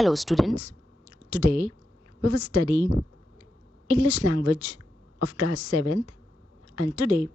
Hello students, today we will study English language of class 7th and today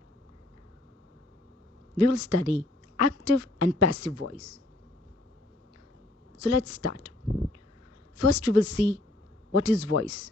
we will study active and passive voice. So let's start. First we will see what is voice.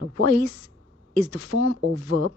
Now voice is the form of verb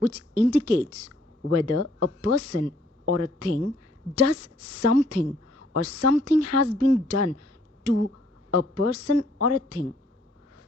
which indicates whether a person or a thing does something or something has been done to a person or a thing.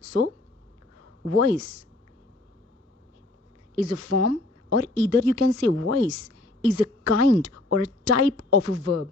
So voice is a form, or either you can say voice is a kind or a type of a verb.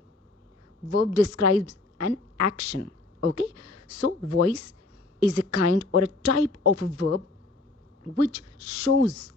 Verb describes an action. Okay, so voice is a kind or a type of a verb which shows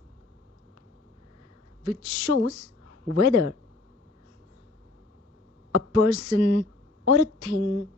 whether a person or a thing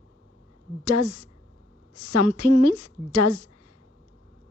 does something, means does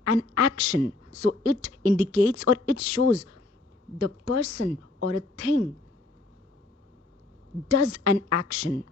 an action. So it indicates or it shows the person or a thing does an action,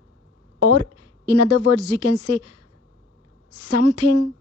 or in other words you can say something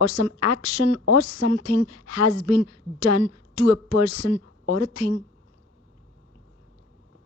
or some action or something has been done to a person or a thing.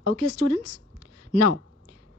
Okay students, now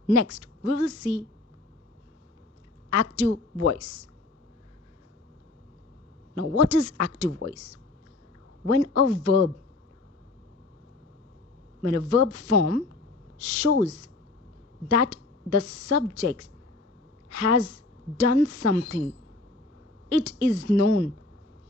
next we will see active voice. Now what is active voice? When a verb form shows that the subject has done something, it is known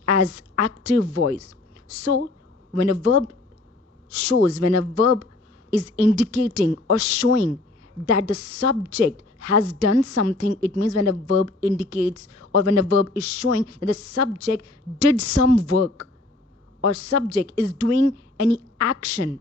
as active voice. So when a verb is indicating or showing that the subject has done something, it means when a verb indicates or when a verb is showing that the subject did some work or subject is doing any action,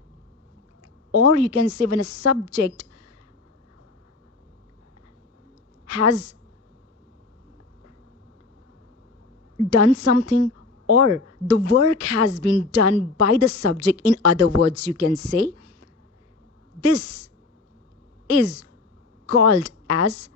or you can say when a subject has done something or the work has been done by the subject, in other words you can say, this is called as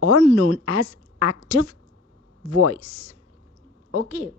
or known as active voice. Okay,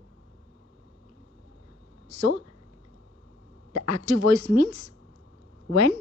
so the active voice means when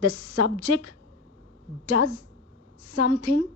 the subject does something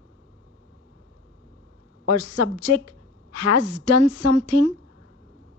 or subject has done something,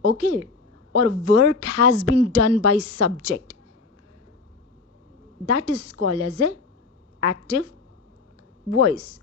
okay, or work has been done by subject, that is called as a active voice.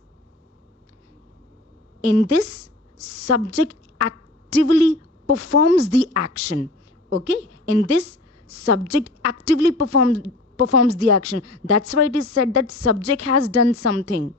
In this, subject actively performs the action. Okay, in this, subject actively performs the action. That's why it is said that subject has done something.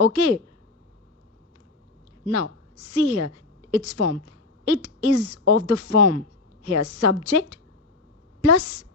Okay, now see here its form. It is of the form here subject plus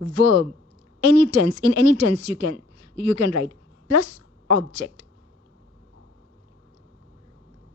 verb, any tense, in any tense you can write, plus object.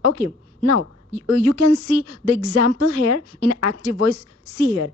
Okay, now you can see the example here in active voice. See here,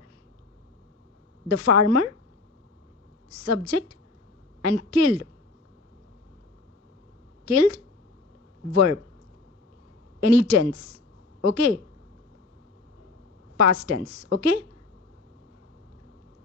the farmer, subject, and killed verb, any tense, okay, past tense, okay,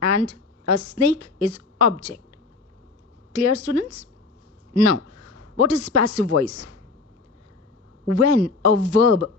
and a snake is object. Clear students? Now what is passive voice? When a verb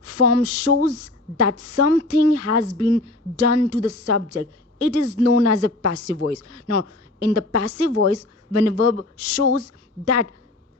form shows that something has been done to the subject, it is known as a passive voice. Now in the passive voice, when a verb shows that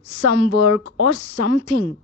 some work or something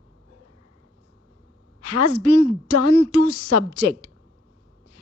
has been done to subject,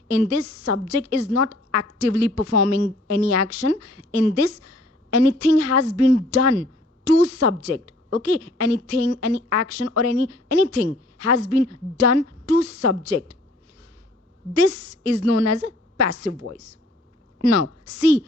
in this subject is not actively performing any action, in this anything has been done to subject, okay, anything, any action or anything has been done to subject, this is known as a passive voice. Now see,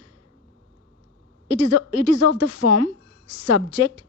it is of the form subject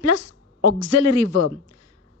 plus auxiliary verb.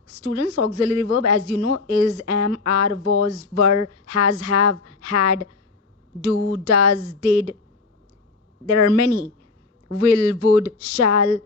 Students, auxiliary verb as you know is am, are, was, were, has, have, had, do, does, did. There are many: will, would, shall,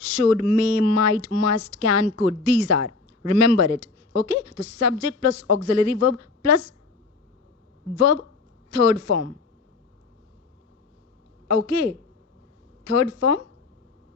should, may, might, must, can, could. These are. Remember it. Okay? The subject plus auxiliary verb plus verb third form. Okay? Third form,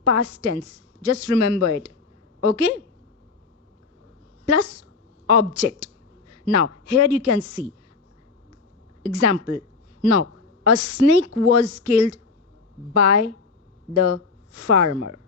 past tense. Just remember it. Okay? Plus object. Now, here you can see. Example. Now, a snake was killed by the farmer.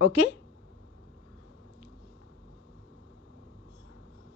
Okay?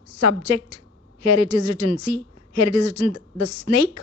Subject. Here it is written. See, here it is written the snake.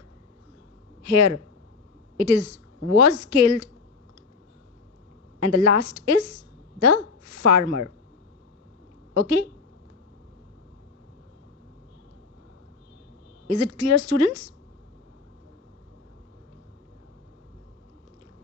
Here it is was killed. And the last is the farmer. Okay? Is it clear, students?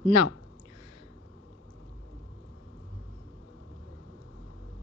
Now,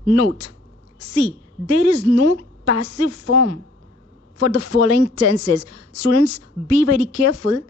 note. See, there is no passive form for the following tenses. Students, be very careful.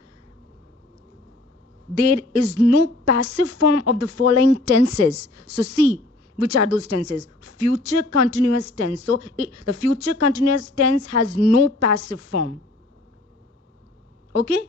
There is no passive form of the following tenses. So see, which are those tenses? Future continuous tense. So the future continuous tense has no passive form. Okay?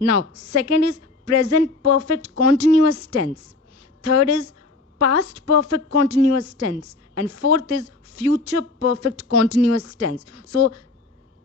Now, second is present perfect continuous tense. Third is past perfect continuous tense. And fourth is future perfect continuous tense. So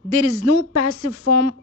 there is no passive form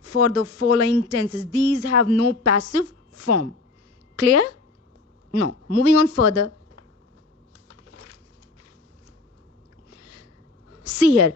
for the following tenses. These have no passive form. Clear? No. Moving on further. See here,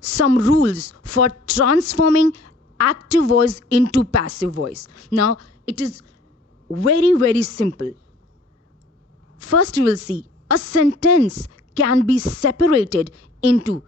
some rules for transforming active voice into passive voice. Now, it is very, very simple. First, you will see a sentence can be separated into,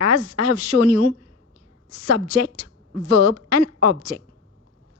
as I have shown you, subject, verb and object.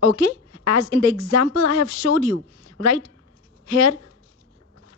Okay? As in the example I have showed you, right? Here,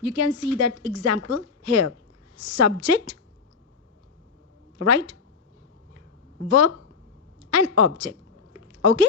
you can see that example here. Subject, right? Verb and object. Okay?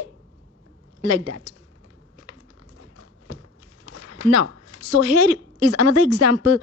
Like that. Now, so here is another example.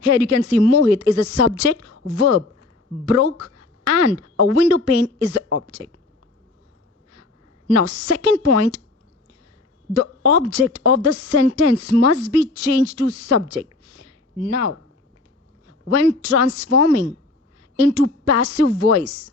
Here you can see Mohit is a subject, verb, broke and a window pane is the object. Now, second point, the object of the sentence must be changed to subject. Now, when transforming into passive voice,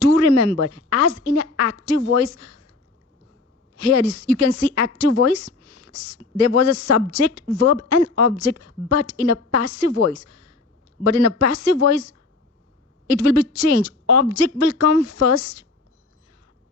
do remember, as in an active voice, here is, you can see active voice, there was a subject, verb and object, but in a passive voice, it will be changed. Object will come first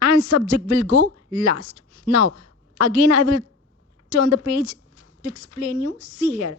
and subject will go last. Now, again I will turn the page to explain you. See here,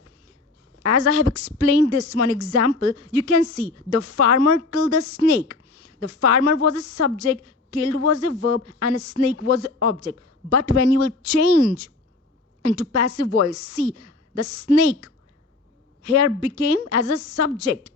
as I have explained this one example, you can see the farmer killed the snake. The farmer was a subject, killed was a verb and a snake was an object. But when you will change into passive voice, see, the snake here became as a subject,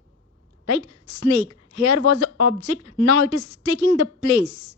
right? Snake here was the object, now it is taking the place,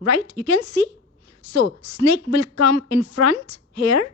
right? You can see. So snake will come in front here,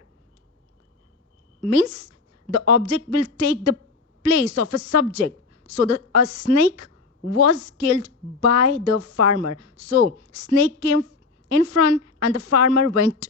means the object will take the place of a subject. So a snake was killed by the farmer. So snake came in front and the farmer went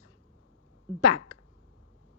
back.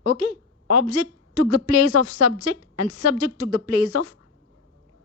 Okay? Object took the place of subject and subject took the place of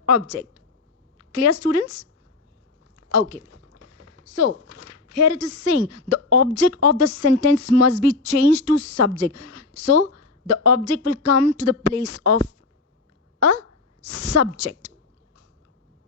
object. Clear, students? Okay. So here it is saying the object of the sentence must be changed to subject. So the object will come to the place of a subject,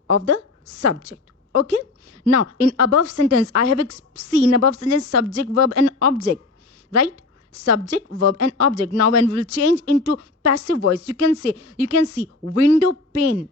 of the subject. Okay? Now, in above sentence, I have seen above sentence subject, verb and object, right? Subject, verb and object. Now, when we will change into passive voice, you can see window pane.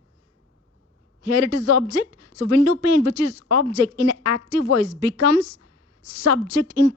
Here it is object. So window pane, which is object in active voice, becomes subject in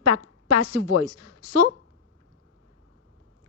passive voice. So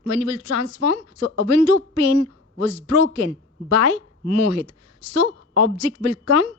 when you will transform, so a window pane was broken by Mohit. So object will come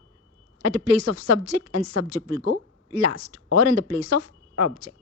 at a place of subject and subject will go last or in the place of object.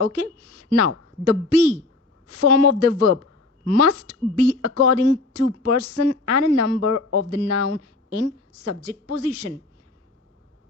Okay? Now, the bee form of the verb must be according to person and a number of the noun in subject position.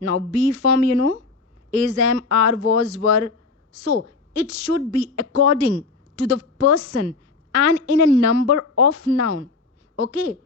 Now be form, is, am, are, was, were. So it should be according to the person and in a number of noun. Okay.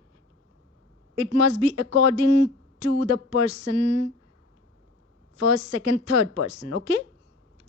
It must be according to the person, first, second, third person. Okay.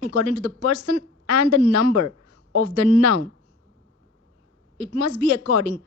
According to the person and the number of the noun. It must be according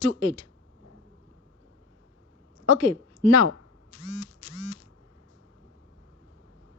to it. Okay. Now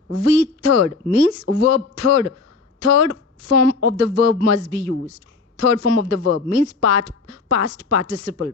we third means verb third. Third form of the verb must be used. Third form of the verb means past participle.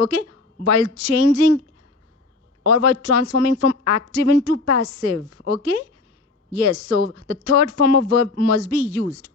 Okay. While changing or while transforming from active into passive. Okay. Yes. So the third form of verb must be used.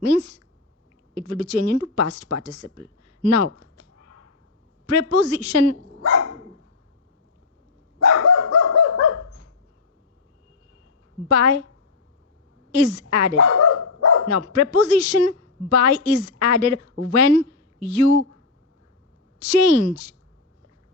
Means it will be changed into past participle. Now preposition by is added. Now preposition by is added when you change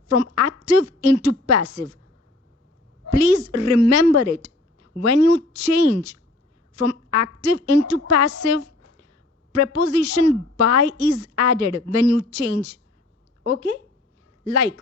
from active into passive. Please remember it. When you change from active into passive, preposition by is added when you change. Okay. Like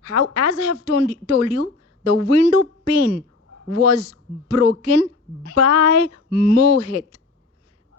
how, as I have told you, the window pane was broken by Mohit.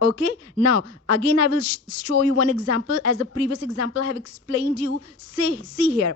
Okay. Now again I will show you one example. As the previous example I have explained you. See here,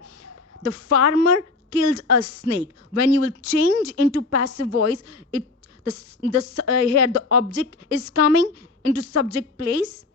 the farmer killed a snake. When you will change into passive voice, here the object is coming into subject place.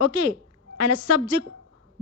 Okay. And a subject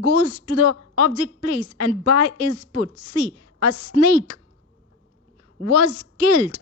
goes to the object place and by is put. See, a snake was killed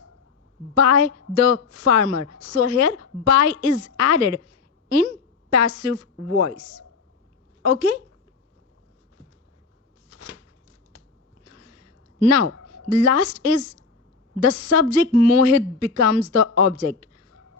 by the farmer. So here by is added in passive voice. Okay. Now the last is the subject Mohit becomes the object.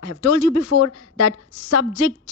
I have told you before that subject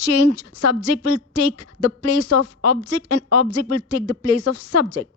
will take the place of object and object will take the place of subject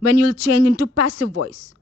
when you'll change into passive voice.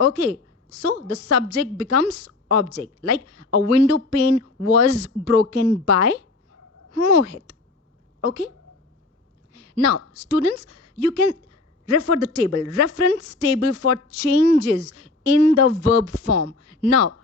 Okay. So the subject becomes object. Like a window pane was broken by Mohit. Okay. Now students, you can refer the table, reference table for changes in the verb form. Now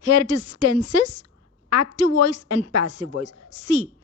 here it is tenses, active voice and passive voice. See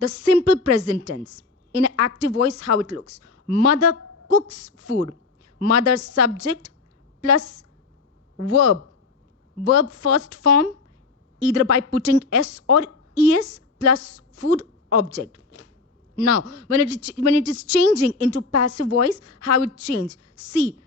the simple present tense in an active voice, how it looks. Mother cooks food. Mother subject plus verb first form either by putting s or es plus food object. Now when it is changing into passive voice, how it change. See,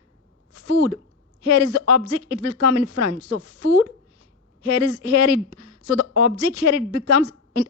food, here is the object, it will come in front. So food, so the object here it becomes in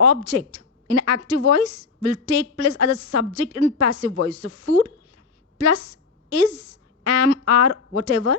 object in active voice will take place as a subject in passive voice. So food plus is, am, are, whatever,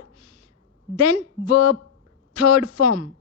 then verb third form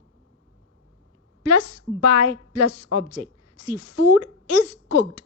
plus by plus object. See, food is cooked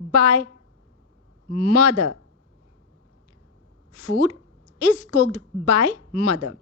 by mother. Food is cooked by mother.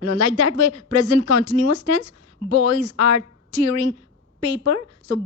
Like that way, present continuous tense. Boys are tearing paper. So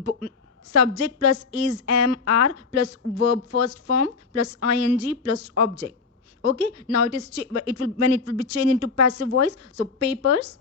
subject plus is, am, are plus verb first form plus ing plus object. Okay. Now it will be changed into passive voice. So papers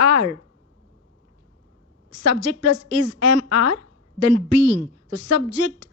are subject plus is, am, are, then being. So subject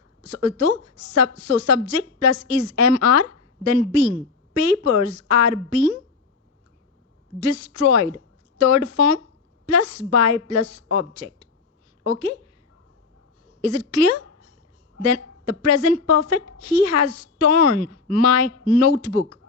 subject plus is, am, are, then being. Papers are being destroyed. Third form plus by plus object. Okay. Is it clear? Then the present perfect, he has torn my notebook.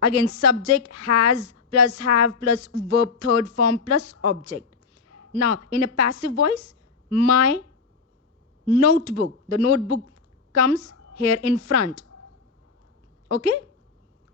Again, subject has plus have plus verb third form plus object. Now in a passive voice, my notebook, the notebook comes here in front. Okay.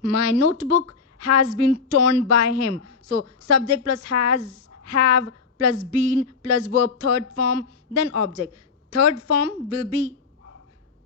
My notebook has been torn by him. So subject plus has, have plus been plus verb third form, then object. Third form will be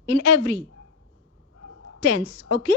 in every tense. Okay,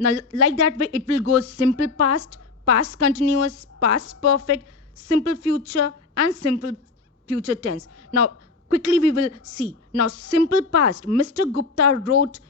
now like that way it will go simple past, past continuous, past perfect, simple future and simple future tense. Now quickly we will see. Now simple past, Mr. Gupta wrote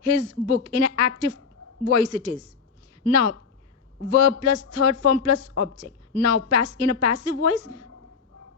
his book in an active voice it is. Now verb plus third form plus object. Now in a passive voice,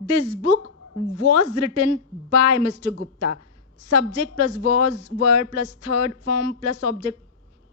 this book was written by Mr. Gupta. Subject plus was, verb plus third form plus object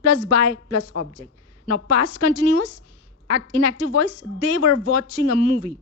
plus by plus object. Now past continuous, in active voice, they were watching a movie.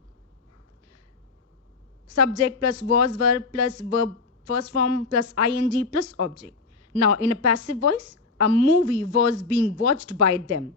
Subject plus was, verb plus verb first form plus ing plus object. Now in a passive voice, a movie was being watched by them.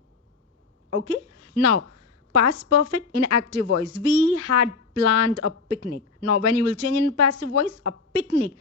Okay, now past perfect in active voice, we had planned a picnic. Now when you will change in passive voice, a picnic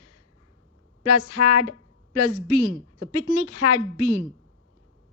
plus had plus been. So picnic had been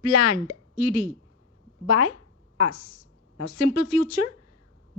planned ed by us. Now simple future,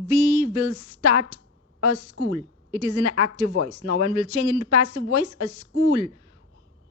we will start a school. It is in an active voice. Now when we'll change into passive voice, a school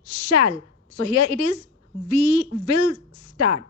shall. So here it is, we will start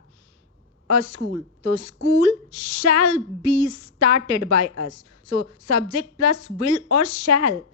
a school. So school shall be started by us. So subject plus will or shall.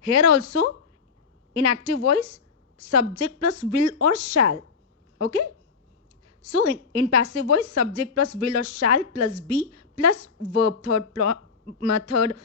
Here also in active voice, subject plus will or shall. Okay, so in passive voice, subject plus will or shall plus be plus verb third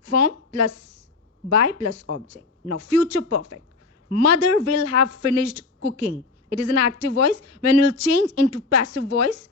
form plus by plus object. Now future perfect, mother will have finished cooking. It is an active voice. When we'll change into passive voice,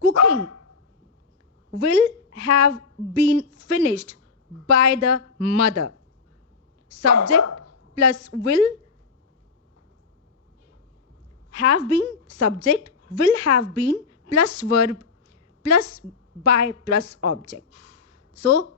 cooking will have been finished by the mother. Subject plus will have been, subject will have been plus verb plus by plus object. So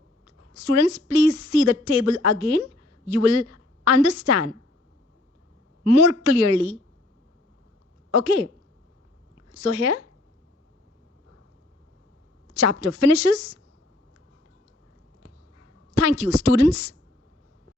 students, please see the table again. You will understand more clearly. Okay, so here chapter finishes. Thank you, students.